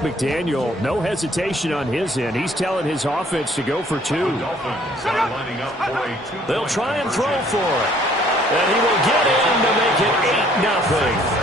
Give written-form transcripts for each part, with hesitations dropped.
McDaniel, no hesitation on his end. He's telling his offense to go for 2. They'll try and throw for it. And he will get in to make it 8-0.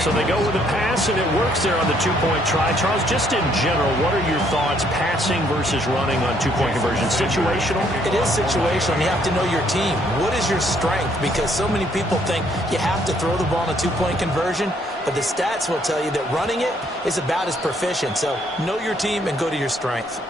So they go with a pass, and it works there on the 2-point try. Charles, just in general, what are your thoughts passing versus running on 2-point conversion? Situational? It is situational. You have to know your team. What is your strength? Because so many people think you have to throw the ball in a 2-point conversion, but the stats will tell you that running it is about as proficient. So know your team and go to your strength.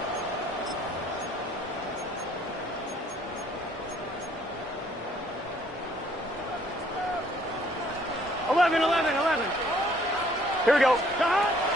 Here we go.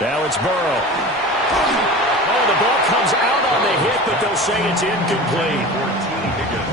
Now it's Burrow. Oh, the ball comes out on the hit, but they'll say it's incomplete.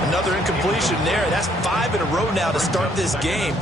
Another incompletion there. That's 5 in a row now to start this game.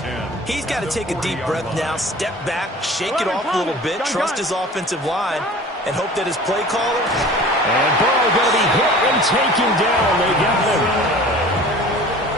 He's got to take a deep breath now, step back, shake it off a little bit, trust his offensive line, and hope that his play caller. And Burrow going to be hit and taken down. They got him.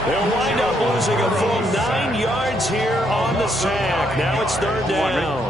They'll wind up losing a full 9 yards here on the sack. Now it's 3rd down.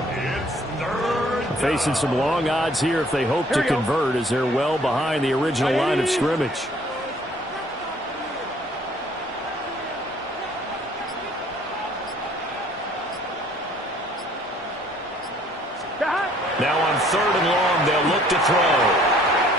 Facing some long odds here if they hope to convert, as they're well behind the original line of scrimmage. Now on 3rd and long, they'll look to throw.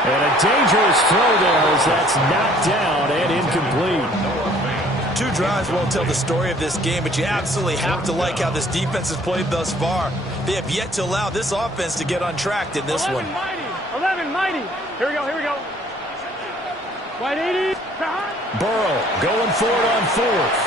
And a dangerous throw there as that's knocked down and incomplete. 2 drives won't tell the story of this game, but you absolutely have to like how this defense has played thus far. They have yet to allow this offense to get untracked in this 11 one. Mighty. 11 mighty. Here we go. Wide 80. Burrow going for it on 4th.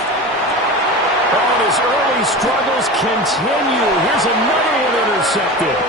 Oh, his early struggles continue. Here's another one intercepted.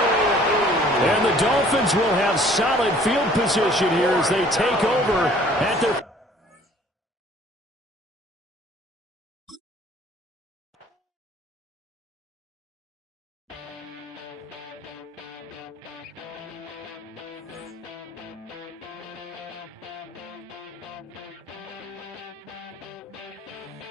And the Dolphins will have solid field position here as they take over at their...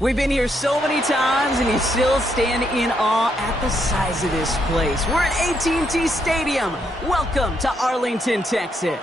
We've been here so many times, and you still stand in awe at the size of this place. We're at AT&T Stadium. Welcome to Arlington, Texas.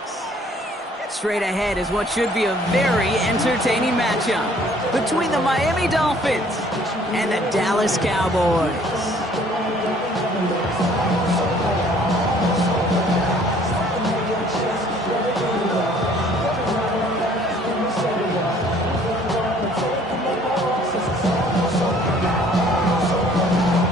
Straight ahead is what should be a very entertaining matchup between the Miami Dolphins and the Dallas Cowboys.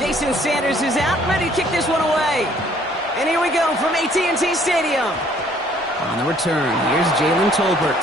Jason Sanders is out, ready to kick this one away. And here we go from AT&T Stadium. On the return, here's Jalen Tolbert.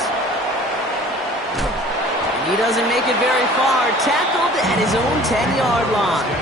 He doesn't make it very far, tackled at his own 10-yard line.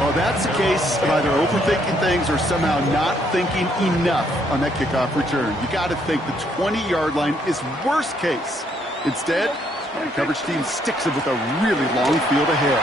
Well, that's the case of either overthinking things or somehow not thinking enough on that kickoff return. You got to think the 20-yard line is worst case. Instead, the coverage team sticks it with a really long field ahead.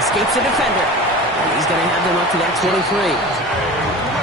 Escapes the defender. And he's going to have them up to that 23.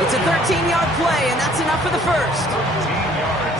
It's a 13-yard play, and that's enough for the first.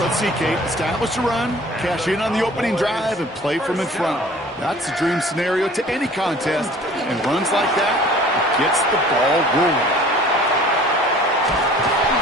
Let's see, Kate. Establish a run, cash in on the opening drive, and play from in front. That's the dream scenario to any contest. And runs like that, it gets the ball rolling.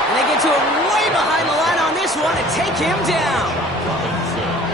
And they get to him way behind the line on this one and take him down.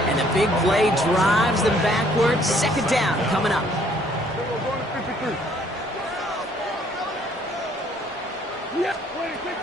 And the big play drives them backwards. 2nd down coming up.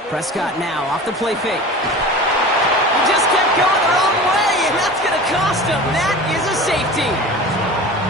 Prescott now off the play fake. He just kept going the wrong way, and that's going to cost him. That is a safety.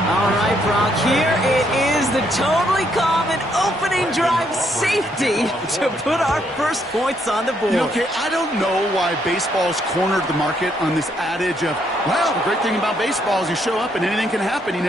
All right, Brock, here it is the totally calm and opening drive safety to put our first points on the board. Okay, I don't know why baseball's cornered the market on this adage of, well, the great thing about baseball is you show up and anything can happen. You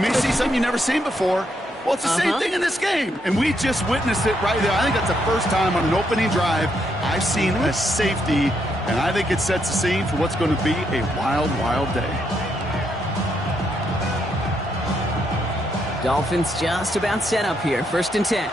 may see something you've never seen before. Well, it's the same thing in this game, and we just witnessed it right there. I think that's the first time on an opening drive I've seen a safety, and I think it sets the scene for what's going to be a wild, wild day. Dolphins just about set up here. 1st and 10.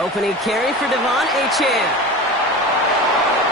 Opening carry for Devon Achane.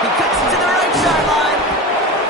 He cuts it to the right sideline.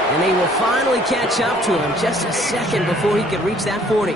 And they will finally catch up to him just a second before he could reach that 40.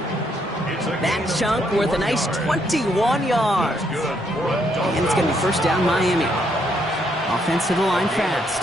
That chunk worth a nice 21 yards. And it's going to be 1st down Miami. Offense to the line fast.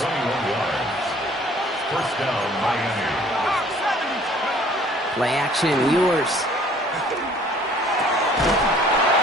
1st down Miami. Play action, Ewers.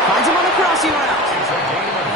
Finds him on the crossing route.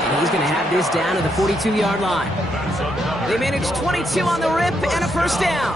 And he's going to have this down to the 42-yard line. They managed 22 on the rip and a 1st down.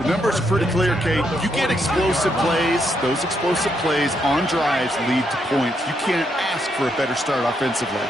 The numbers are pretty clear, Kate. You get explosive plays. Those explosive plays on drives lead to points. You can't ask for a better start offensively.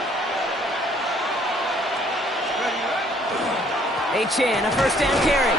Achane, a 1st down carry.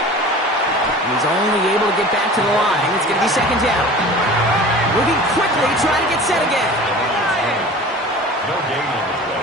He's only able to get back to the line. It's going to be 2nd down. Moving quickly, trying to get set again. No gain on the play.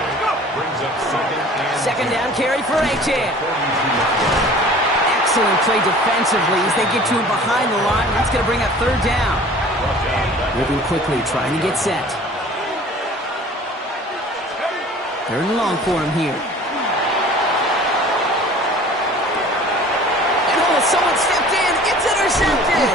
Brings up 2nd down carry for Achane. Excellent play defensively as they get to him behind the line. That's going to bring up 3rd down. Moving quickly, trying to get set. 3rd and long for him here. And someone stepped in. It's intercepted.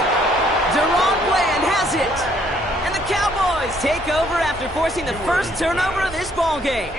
Deron Bland has it. And the Cowboys take over after forcing the first turnover of this ballgame.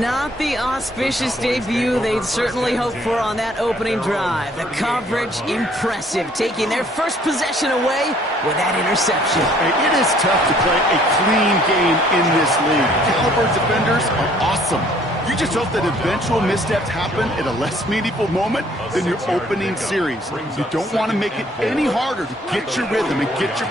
Not the auspicious debut they'd certainly hoped for on that opening drive. The coverage, impressive, taking their first possession away with that interception. It is tough to play a clean game in this league. Caliber defenders are awesome. You just hope that eventual missteps happen at a less meaningful moment than your opening series. You don't want to make it any harder to get your rhythm and get your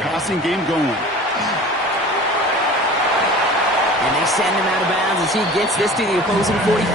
passing game going. And they send him out of bounds as he gets this to the opposing 45.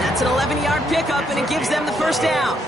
That's an 11-yard pickup, and it gives them the 1st down.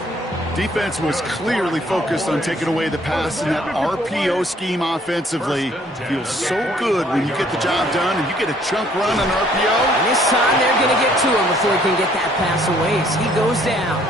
Defense was clearly focused on taking away the pass in that RPO scheme offensively. Feels so good when you get the job done and you get a chunk run on RPO. And this time they're going to get to him before he can get that pass away as he goes down.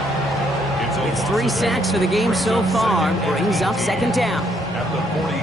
It's 3 sacks for the game so far. Brings up 2nd down.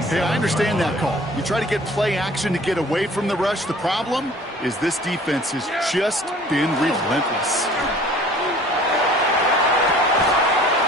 Hey, I understand that call. You try to get play action to get away from the rush. The problem is this defense has just been relentless.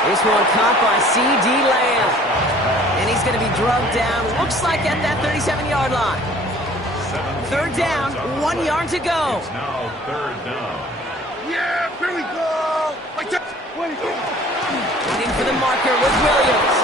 This one caught by C.D. Lamb. And he's going to be drugged down, looks like at that 37-yard line. 3rd down, 1 yard to go. It's now 3rd down. Yeah, here we go. Waiting for the marker with Williams.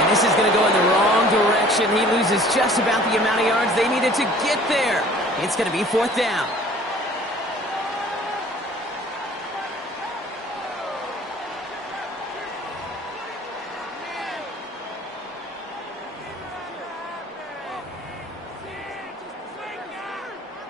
And this is going to go in the wrong direction. He loses just about the amount of yards they needed to get there. It's going to be 4th down.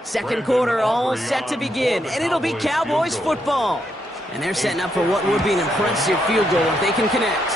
Second quarter all set to begin, and it'll be Cowboys football. And they're setting up for what would be an impressive field goal if they can connect.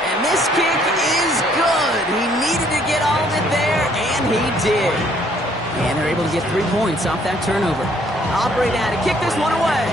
And this kick is good. He needed to get all of it there, and he did. And they're able to get 3 points off that turnover. Aubrey now to kick this one away.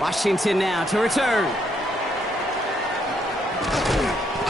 Washington now to return.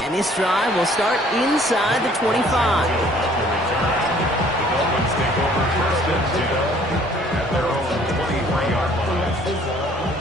And this drive will start inside the 25.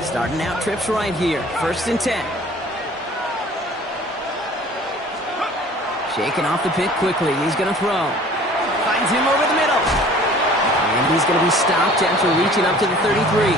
Starting out trips right here. 1st and 10. Shaking off the pick quickly. He's going to throw. Finds him over the middle. And he's going to be stopped after reaching up to the 33.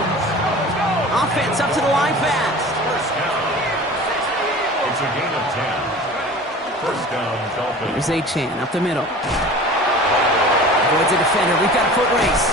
Offense up to the line fast. It's a gain of 10. 1st down, Dolphins. Here's Achane up the middle. Avoids a defender. We've got a foot race.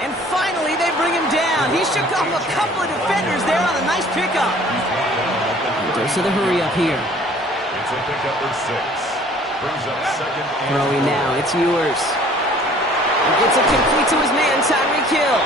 And finally, they bring him down. He's shook off a couple of defenders there on a nice pickup. Goes to the hurry up here. It's a pickup of 6. Brings up second. Throwing now, it's yours. He gets it complete to his man, Tyreek Hill.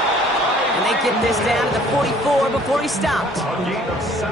And they get this down to the 44 before he stopped.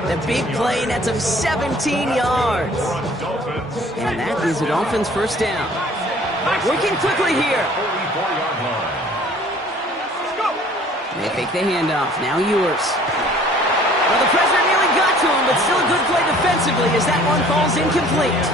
The big play nets him 17 yards. And that is a Dolphins first down. Working quickly here. They fake the handoff. Now yours. Well, the pressure nearly got to him, but still a good play defensively as that one falls incomplete.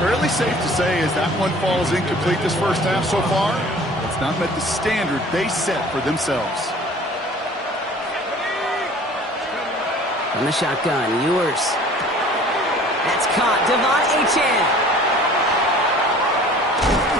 Fairly safe to say as that one falls incomplete this first half so far, it's not met the standard they set for themselves. From the shotgun, yours. That's caught. Devon Achane.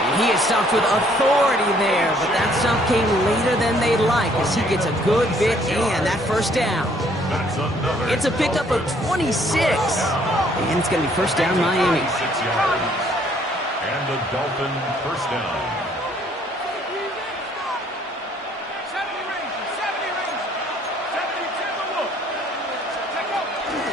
And he is stopped with authority there, but that stop came later than they'd like as he gets a good bit and that first down. It's a pickup of 26. And it's going to be first down Miami. 6 yards. And the Dolphin first down.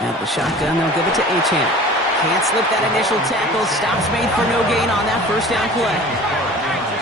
At the shotgun, they'll give it to Achane. Can't slip that initial tackle. Stops made for no gain on that first down play.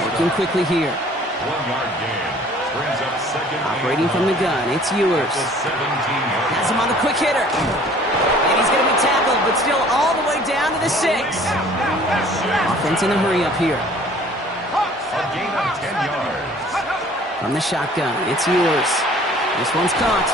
Working quickly here. 1 yard gain. Brings up second. Operating from the gun, it's yours. Has him on the quick hitter. And he's going to be tackled, but still all the way down to the 6. Offense in a hurry up here. A gain of 10 yards. From the shotgun, it's yours. This one's caught.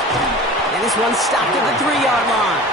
And this one's stopped at the 3-yard line.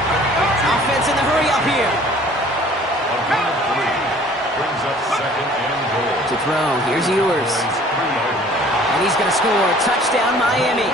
Offense in the hurry up here. A gain of 3. Brings up second and goal. To throw, here's yours. And he's going to score. Touchdown, Miami.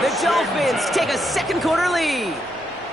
The Dolphins take a second quarter lead.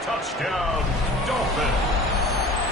Touchdown, Dolphins.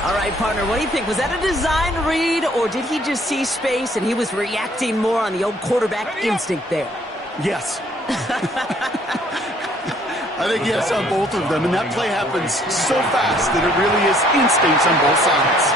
All right, partner, what do you think? Was that a design read, or did he just see space and he was reacting more on the old quarterback instinct there? Yes. I think yes on both of them, and that play happens so fast that it really is instincts on both sides.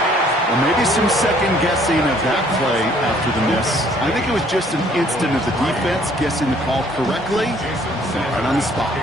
Well, maybe some second guessing of that play after the miss. I think it was just an instant of the defense guessing the call correctly and right on the spot.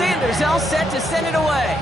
Sanders all set to send it away.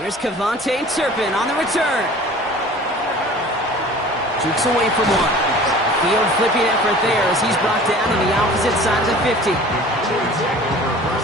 Here's Kevontae Turpin on the return. Jukes away from one. Field flipping effort there as he's brought down on the opposite side of the 50.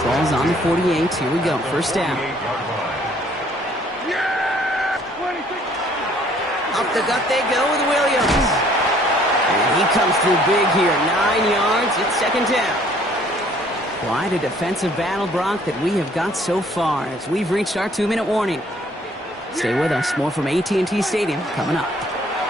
Ball's on the 48. Here we go. First down. Up the gut they go with Williams. And he comes through big here. 9 yards. It's second down. Quite a defensive battle, Brock, that we have got so far as we've reached our 2-minute warning. Stay with us. More from AT&T Stadium coming up.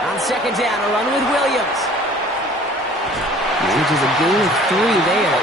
On second down, a run with Williams. Manages a gain of 3 there.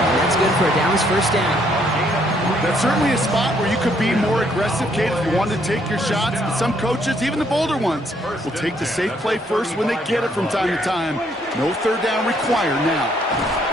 And that's good for a Dallas first down. That's certainly a spot where you could be more aggressive, Kate, if you wanted to take your shots. But some coaches, even the bolder ones, will take the safe play first when they get it from time to time. No third down required now.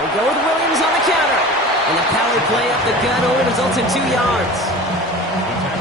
They go with Williams on the counter. And the power play up the gut only results in 2 yards.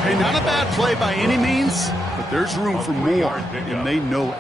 Hey, not a bad play by any means, but there's room for more, and they know it.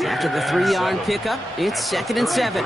After the 3-yard pickup, it's second and 7.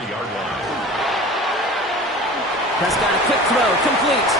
Prescott, a quick throw, complete.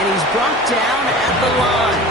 And he's brought down at the line.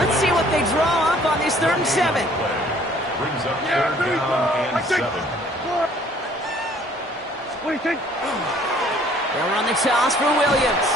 Let's see what they draw up on this 3rd and 7. Brings up third down and 7. What do you think? They'll run the toss for Williams.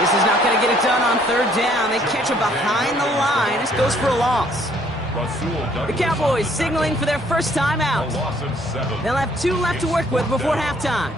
This is not going to get it done on 3rd down. They catch him behind the line. This goes for a loss. The Cowboys signaling for their first time out. They'll have 2 left to work with before halftime.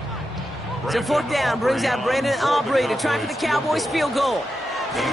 So 4th down brings out Brandon Aubrey to try for the Cowboys field goal.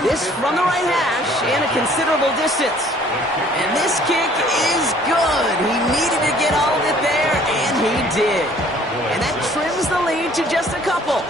This from the right hash and a considerable distance. And this kick is good. He needed to get all of it there, and he did. And that trims the lead to just a couple.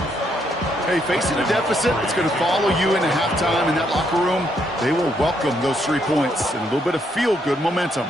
Hey, facing a deficit, it's going to follow you into halftime in that locker room. They will welcome those 3 points and a little bit of feel-good momentum.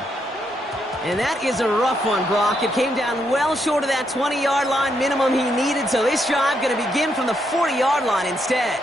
And that is a rough one, Brock. It came down well short of that 20-yard line minimum he needed, so this drive going to begin from the 40-yard line instead.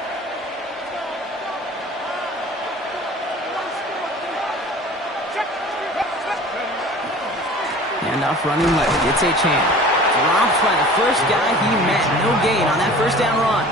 Handoff running left. It's Achane. Dropped by the first guy he met. No gain on that first down run.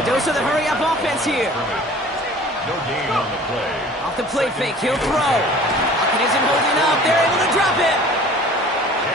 The dose of the hurry-up offense here. No gain on the play. Off the play fake, he'll throw. It isn't holding up. They're able to drop it.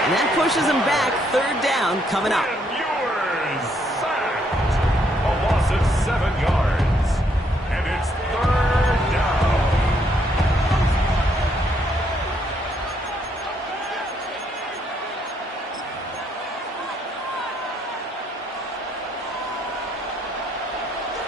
And that pushes them back. Third down coming up. And yours sacked. A loss of 7 yards. And it's third down.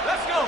Let's go.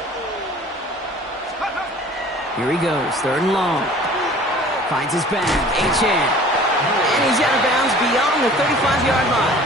Here he goes, third and long. Finds his back, Achane. And he's out of bounds beyond the 35-yard line.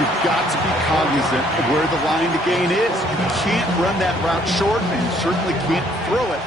You've got to be cognizant of where the line to gain is. You can't run that route short, and you certainly can't throw it.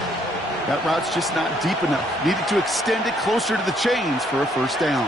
That route's just not deep enough. Needed to extend it closer to the chains for a first down.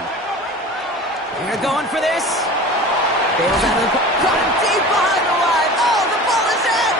They're going for this. Bails out of the ball. Caught him deep behind the line. Oh, the ball is in.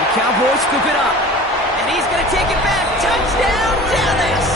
The Cowboys scoop it up. And he's going to take it back. Touchdown, Dallas.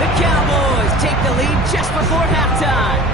The Cowboys take the lead just before halftime.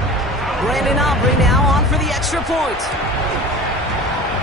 Brandon Aubrey now on for the extra point.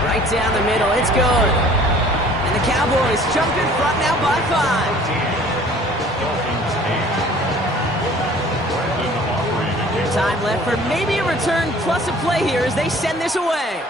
Right down the middle. It's good. And the Cowboys jump in front now by 5. Time left for maybe a return plus a play here as they send this away.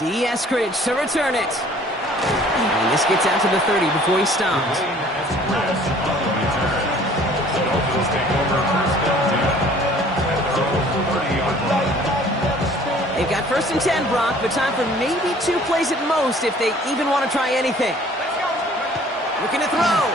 D. Eskridge to return it. And this gets out to the 30 before he stops. They've got first and 10, Brock, but time for maybe 2 plays at most if they even want to try anything. Looking to throw.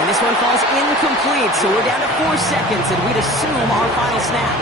And this one falls incomplete, so we're down to 4 seconds, and we'd assume our final snap.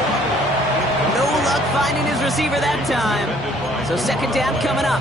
No luck finding his receiver that time. So second down coming up.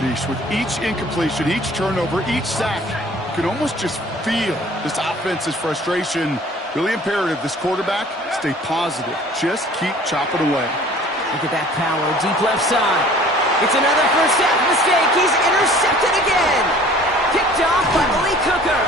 Geesh, with each incompletion, each turnover, each sack, you can almost just feel this offense's frustration. Really imperative, this quarterback, stay positive. Just keep chopping away. Look at that power, deep left side. It's another first half mistake. He's intercepted again. Picked off by Malik Hooker.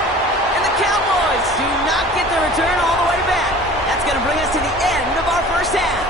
And the Cowboys do not get the return all the way back. That's going to bring us to the end of our first half.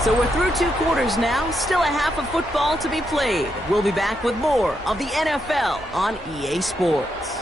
So we're through 2 quarters now. Still a half of football to be played. We'll be back with more of the NFL on EA Sports.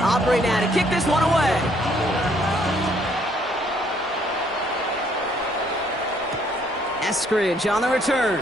Aubrey now to kick this one away. Eskridge on the return.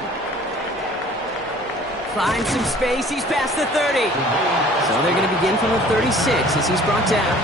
Finds some space. He's past the 30. So they're going to begin from the 36 as he's brought down.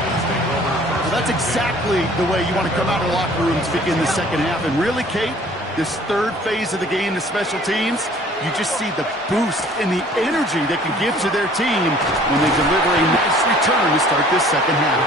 Well, that's exactly the way you want to come out of the locker room to begin the second half. And really, Kate, this third phase of the game, the special teams, you just see the boost and the energy they can give to their team when they deliver a nice return to start this second half.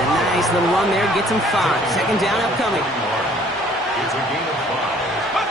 And a nice little run there gets him 5. Second down upcoming. It's a gain of 5.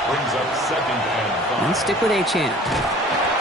Brings up second and 5. And stick with Achane.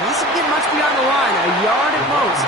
Doesn't get much beyond the line, a yard at most.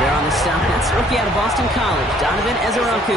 There on the stop, that's rookie out of Boston College, Donovan Ezeraku.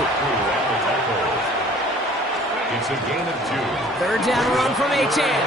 It's a gain of 2. Third down run from Achane.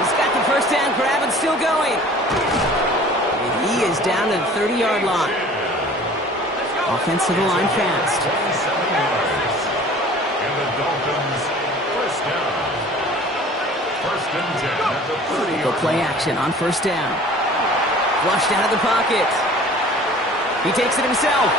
He's got the first down grab and still going. And he is down to the 30-yard line. Offense to the line fast. And the Dolphins first down. First and 10 at the 30. Go play action on first down. Flushed out of the pocket. He takes it himself.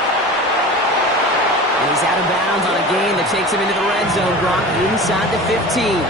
And he's out of bounds on a gain that takes him into the red zone, Brock, inside the 15.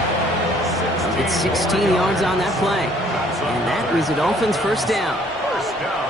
It's 16 yards on that play. And that is the Dolphins' first down. First down.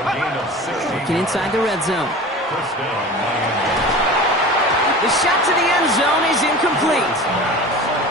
A gain of 16. Looking inside the red zone. First down, Miami. The shot to the end zone is incomplete.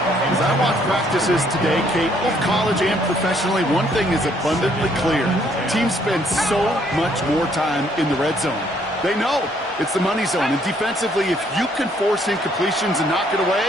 As I watch practices today, Kate, both college and professionally, one thing is abundantly clear. Teams spend so much more time in the red zone. They know it's the money zone. And defensively, if you can force incompletions and knock it away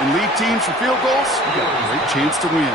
and lead teams for field goals, you got a great chance to win.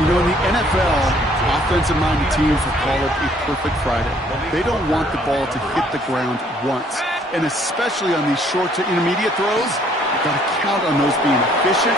You know, in the NFL, offensive-minded teams will call it a perfect Friday. They don't want the ball to hit the ground once. And especially on these short to intermediate throws, you've got to count on those being efficient,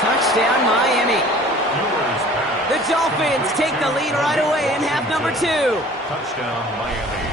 Touchdown, Miami. The Dolphins take the lead right away in half number 2. Touchdown, Miami.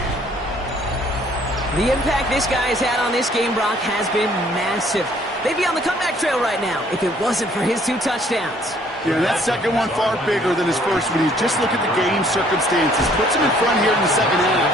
The impact this guy has had on this game, Brock, has been massive. They'd be on the comeback trail right now if it wasn't for his 2 touchdowns. Yeah, that second one far bigger than his first one. You just look at the game circumstances. Puts him in front here in the second half.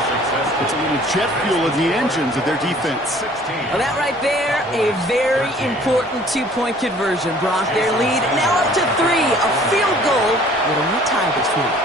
It's a little jet fuel in the engines of their defense. Well, that right there, a very important 2-point conversion, Brock. Their lead now up to 3. A field goal would only tie this one.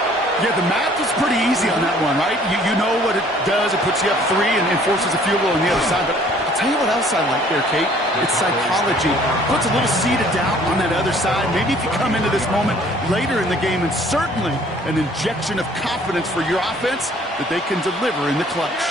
Yeah, the math is pretty easy on that one, right? You know what it does. It puts you up 3 and forces a field goal on the other side. But I'll tell you what else I like there, Kate. It's psychology. Puts a little seed of doubt on that other side. Maybe if you come into this moment later in the game, and certainly an injection of confidence for your offense that they can deliver in the clutch.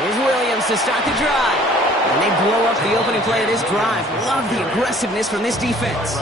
Here's Williams to start the drive. And they blow up the opening play of this drive. Love the aggressiveness from this defense.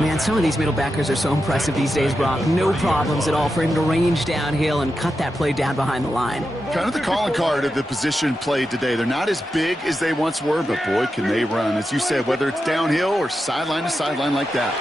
Man, some of these middle backers are so impressive these days, Brock. No problems at all for him to range downhill and cut that play down behind the line. Kind of the calling card of the position played today. They're not as big as they once were, but boy, can they run. As you said, whether it's downhill or sideline to sideline like that.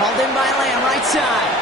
Hauled in by Lamb, right side.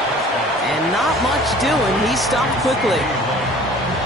And not much doing. He stopped quickly.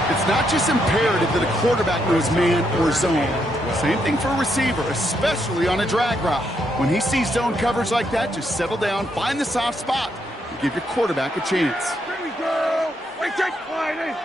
It's not just imperative that a quarterback knows man or zone. Same thing for a receiver, especially on a drag route. When he sees zone coverage like that, just settle down, find the soft spot, and give your quarterback a chance. Here we go. Wait, take wide in.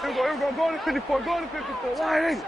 Here we go. Go to 54. Go to 54. Wide in.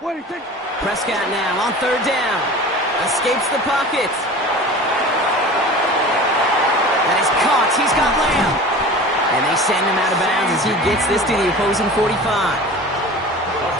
Wait, take. Prescott now on 3rd down. Escapes the pocket. That is caught. He's got Lamb. And they send him out of bounds as he gets this to the opposing 45.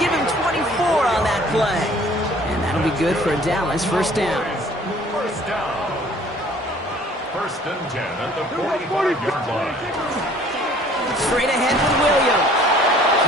Give him 24 on that play. And that'll be good for a Dallas first down. First down. 1st and 10 at the 45-yard line. Straight ahead with Williams.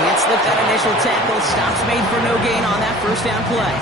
Can't slip that initial tackle. Stops made for no gain on that first down play.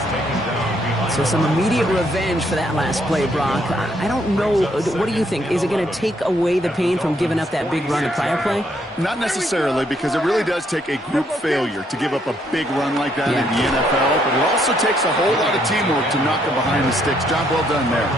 So some immediate revenge for that last play, Brock. I don't know. What do you think? Is it going to take away the pain from giving up that big run the prior play? Not necessarily, because it really does take a group failure to give up a big run like that in the NFL, but it also takes a whole lot of teamwork to knock them behind the sticks. Job well done there.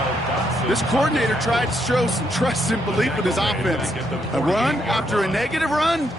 This coordinator tried to show some trust and belief in his offense. A run after a negative run?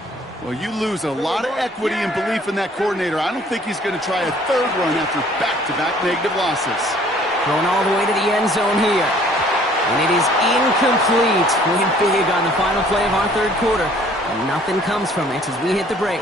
Well, you lose a lot of equity and belief in that coordinator. I don't think he's going to try a 3rd run after back-to-back negative losses. Going all the way to the end zone here. And it is incomplete. Win big on the final play of our 3rd quarter. And nothing comes from it as we hit the break.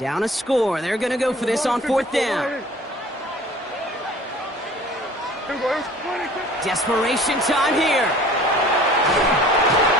Down a score. They're going to go for this on 4th down. Desperation time here.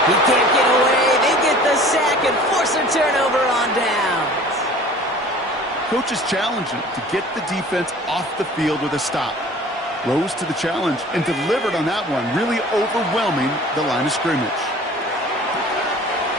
He can't get away. They get the sack and force a turnover on downs. Coaches challenge him to get the defense off the field with a stop. Rose to the challenge and delivered on that one, really overwhelming the line of scrimmage.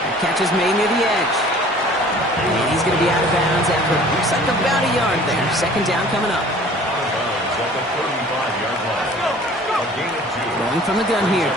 The catch is made near the edge. And he's going to be out of bounds after looks like about a yard there. 2nd down coming up. Going from the gun here.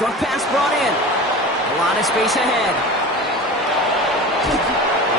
Short pass brought in. A lot of space ahead.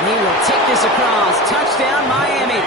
And he will take this across. Touchdown, Miami.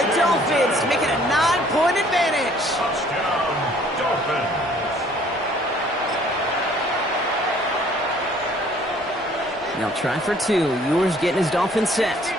The Dolphins make it a 9-point advantage. Touchdown, Dolphins. They'll try for 2. Ewers getting his Dolphins set. The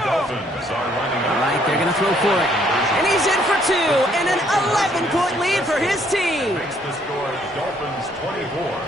Dolphins are lining up. All right, they're going to throw for it. And he's in for 2, and an 11-point lead for his team. Makes the score Dolphins 24,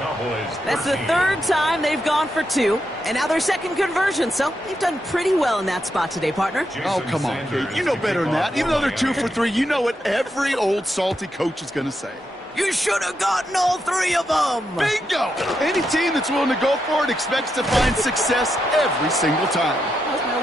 Cowboys 13. That's the 3rd time they've gone for 2, and now their 2nd conversion, so they've done pretty well in that spot today, partner. Oh, come on, Kate. You know better than that. Even though they're 2 for 3, you know what every old salty coach is going to say. You should have gotten all 3 of them. Bingo! Any team that's willing to go for it expects to find success every single time.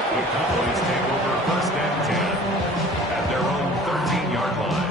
The Cowboys take over 1st and 10 at their own 13-yard line.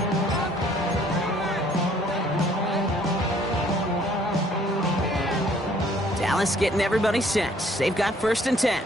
Dallas getting everybody set. They've got 1st and 10.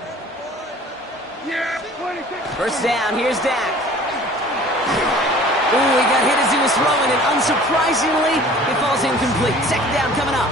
Yeah, 26. First down, here's Dak. Ooh, he got hit as he was throwing, and unsurprisingly, he falls incomplete. 2nd down coming up.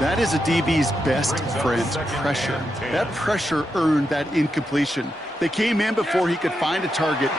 That is a DB's best friend, pressure. That pressure earned that incompletion. They came in before he could find a target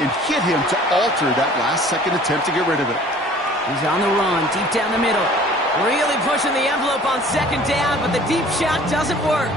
and hit him to alter that last-second attempt to get rid of it. He's on the run, deep down the middle. Really pushing the envelope on 2nd down, but the deep shot doesn't work.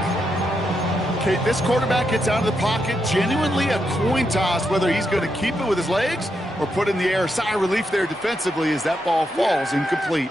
Okay, this quarterback gets out of the pocket, genuinely a coin toss whether he's going to keep it with his legs or put it in the air. Sigh of relief there defensively as that ball falls incomplete.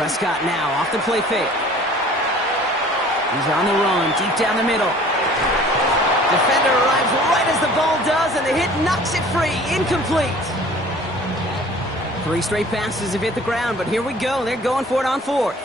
Prescott now off the play fake. He's on the run, deep down the middle. Defender arrives right as the ball does, and the hit knocks it free. Incomplete. 3 straight passes have hit the ground, but here we go. They're going for it on 4th.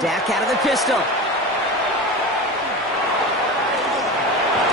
Dak out of the pistol.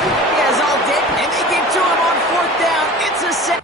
He has all day, and they get to him on 4th down. It's a set.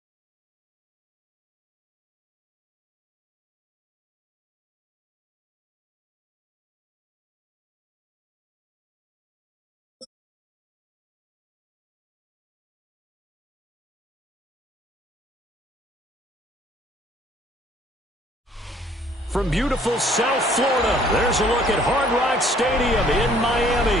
From beautiful South Florida, there's a look at Hard Rock Stadium in Miami.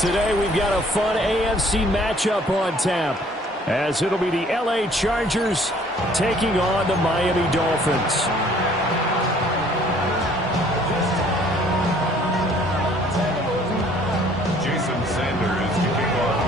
Today we've got a fun AFC matchup on tap, as it'll be the LA Chargers taking on the Miami Dolphins.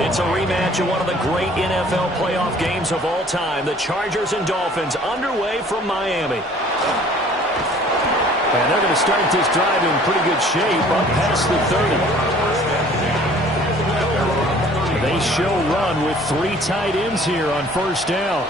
It's a rematch of one of the great NFL playoff games of all time. The Chargers and Dolphins underway from Miami. And they're going to start this drive in pretty good shape up past the 30. They show run with 3 tight ends here on 1st down.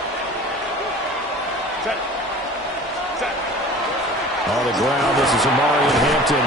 On the ground, this is Amari Hampton.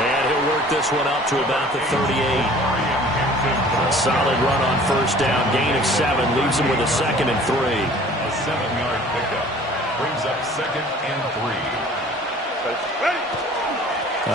And he'll work this one up to about the 38. A solid run on first down. Gain of 7 leaves him with a 2nd and 3. A 7-yard pickup brings up 2nd and 3.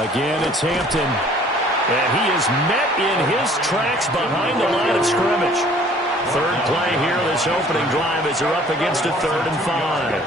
Again, it's Hampton. And he is met in his tracks behind the line of scrimmage. Third play here, this opening drive as they're up against a 3rd and 5.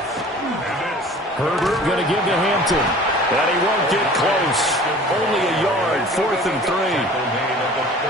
Herbert going to give to Hampton. And he won't get close. Only a yard, 4th and 3.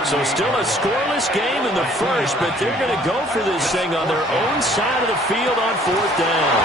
So still a scoreless game in the first, but they're going to go for this thing on their own side of the field on 4th down.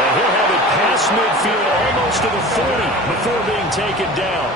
And he'll have it past midfield almost to the 40 before being taken down.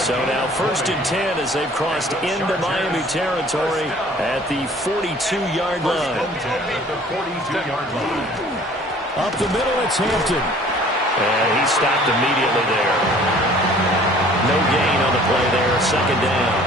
So now 1st and 10 as they've crossed into Miami territory at the 42-yard line. Up the middle, it's Hampton. And he stopped immediately there. No gain on the play there, 2nd down.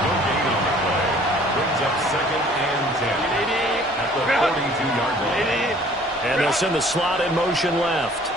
No gain on the play. Brings up 2nd and 10 at the 42-yard line. And they'll send the slot in motion left.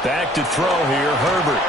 Back to throw here, Herbert.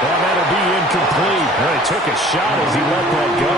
Well, that'll be incomplete. Well, he took a shot as he let that go.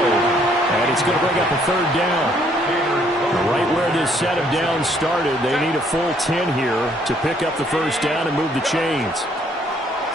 And it's going to bring up a 3rd down. Right where this set of downs started, they need a full 10 here to pick up the first down and move the chains.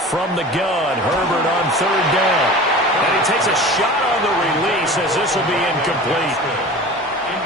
From the gun, Herbert on 3rd down. And he takes a shot on the release as this will be incomplete.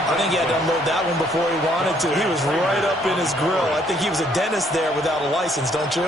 I think he had to unload that one before he wanted to. He was right up in his grill. I think he was a dentist there without a license, don't you?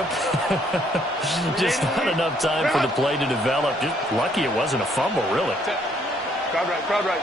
Just not enough time for the play to develop. Just lucky it wasn't a fumble, really. Crowd right.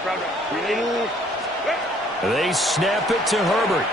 They snap it to Herbert.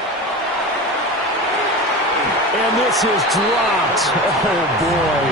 And this is dropped. Oh, boy.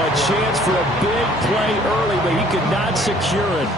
A chance for a big play early, but he could not secure it.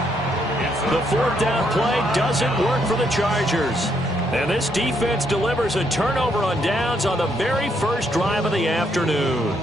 The 4th down play doesn't work for the Chargers. And this defense delivers a turnover on downs on the very first drive of the afternoon.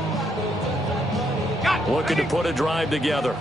Looking to put a drive together.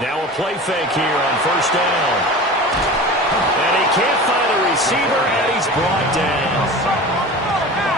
Now a play fake here on 1st down. And he can't find a receiver, and he's brought down.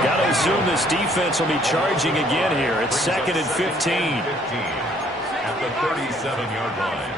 Got to assume this defense will be charging again here. It's 2nd and 15. At the 37-yard line.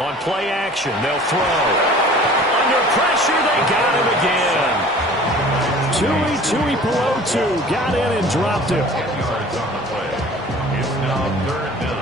On play action, they'll throw. Under pressure, they got him again. Tui Pelotu got in and dropped him. 10 yards on the play. It's now 3rd down.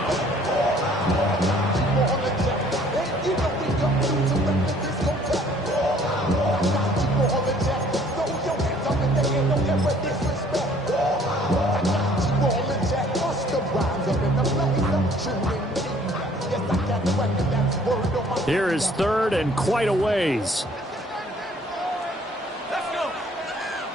Here is 3rd and quite a ways.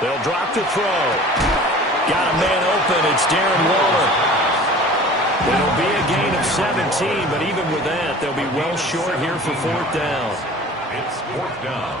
They'll drop the throw. Got a man open. It's Darren Waller. It'll be a gain of 17, but even with that, they'll be well short here for 4th down. It's 4th down.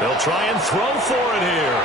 They'll try and throw for it here.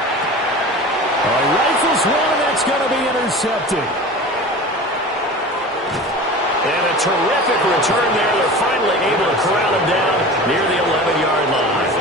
Rifles one, and that's going to be intercepted. And a terrific return there. They're finally able to corral him down near the 11-yard line.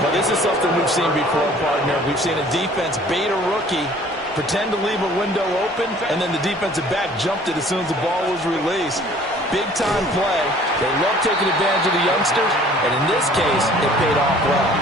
But this is something we've seen before, partner. We've seen a defense bait a rookie, pretend to leave a window open, and then the defensive back jumped it as soon as the ball was released. Big-time play. They love taking advantage of the youngsters, and in this case, it paid off well.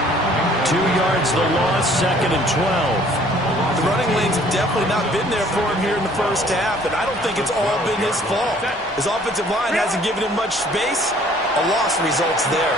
2 yards the loss, 2nd and 12. The running lanes have definitely not been there for him here in the first half, and I don't think it's all been his fault. His offensive line hasn't given him much space. A loss results there.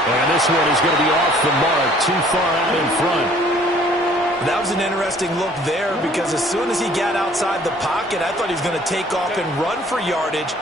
And this one is going to be off the mark, too far out in front. That was an interesting look there because as soon as he got outside the pocket, I thought he was going to take off and run for yardage.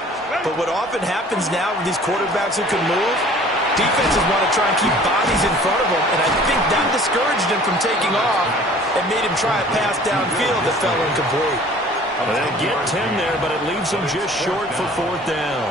But what often happens now with these quarterbacks who can move, defenses want to try and keep bodies in front of him, and I think that discouraged him from taking off and made him try a pass downfield that fell incomplete. Well, they get 10 there, but it leaves them just short for 4th down.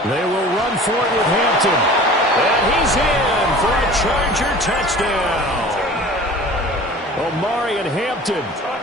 They will run for it with Hampton. And he's in for a Charger touchdown. Omari and Hampton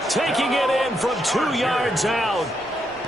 taking it in from 2 yards out.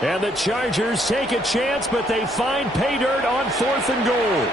And the Chargers take a chance, but they find pay dirt on 4th and goal.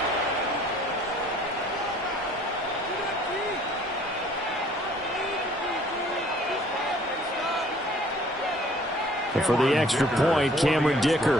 And for the extra point, Cameron Dicker.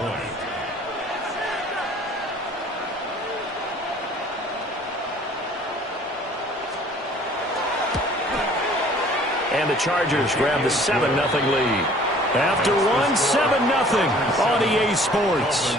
And the Chargers grab the 7-0 lead. After one, 7-0 on EA Sports.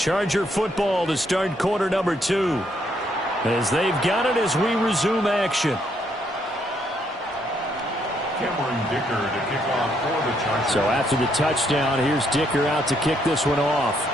Charger football to start quarter number 2. As they've got it as we resume action. Cameron Dicker to kick off for the Chargers. So after the touchdown, here's Dicker out to kick this one off.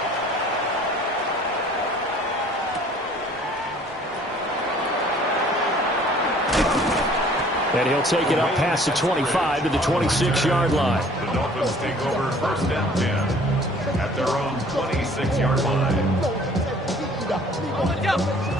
And he'll take it up past the 25 to the 26-yard line. The Dolphins take over 1st and 10 at their own 26-yard line.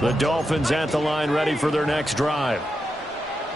The Dolphins at the line ready for their next drive.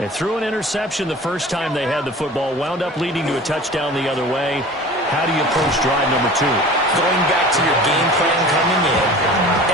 They threw an interception the first time they had the football, wound up leading to a touchdown the other way. How do you approach drive number 2? Going back to your game plan coming in,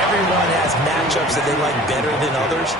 everyone has matchups that they like better than others,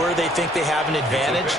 where they think they have an advantage.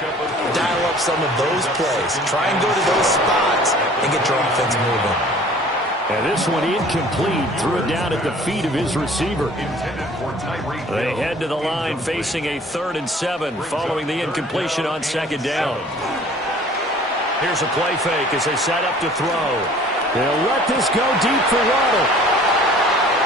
Dial up some of those plays. Try and go to those spots and get your offense moving. And this one incomplete. Threw it down at the feet of his receiver. They head to the line facing a 3rd and 7 following the incompletion on 2nd down. Here's a play fake as they set up to throw. They'll let this go deep for Waddle.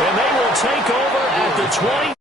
And they will take over at the 28.